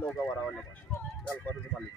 নৌকা ভাড়া হলে জাল খরচে পানি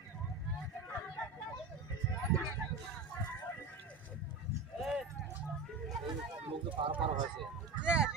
পারাপার হয়েছে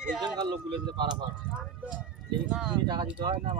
এইখানকার লোকগুলো পারাপার টাকা দিতে হয় না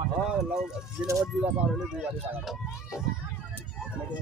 দিনে দুবার পার হলে দুবারই টাকা দাও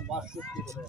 মাছ চুক্তি করে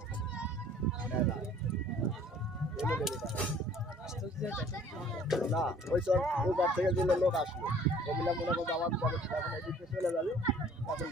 না ওই সব ওপার থেকে দিলে লোক আসবে ওগুলা মনে করো আমার এখন এদিকে চলে যাবে তখন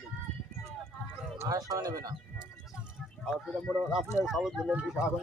আর সময় নেবে না আর সেটা মনে আপনি খবর দিলেন এখন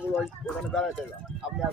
ওখানে বেড়াইতে যান আপনি এখন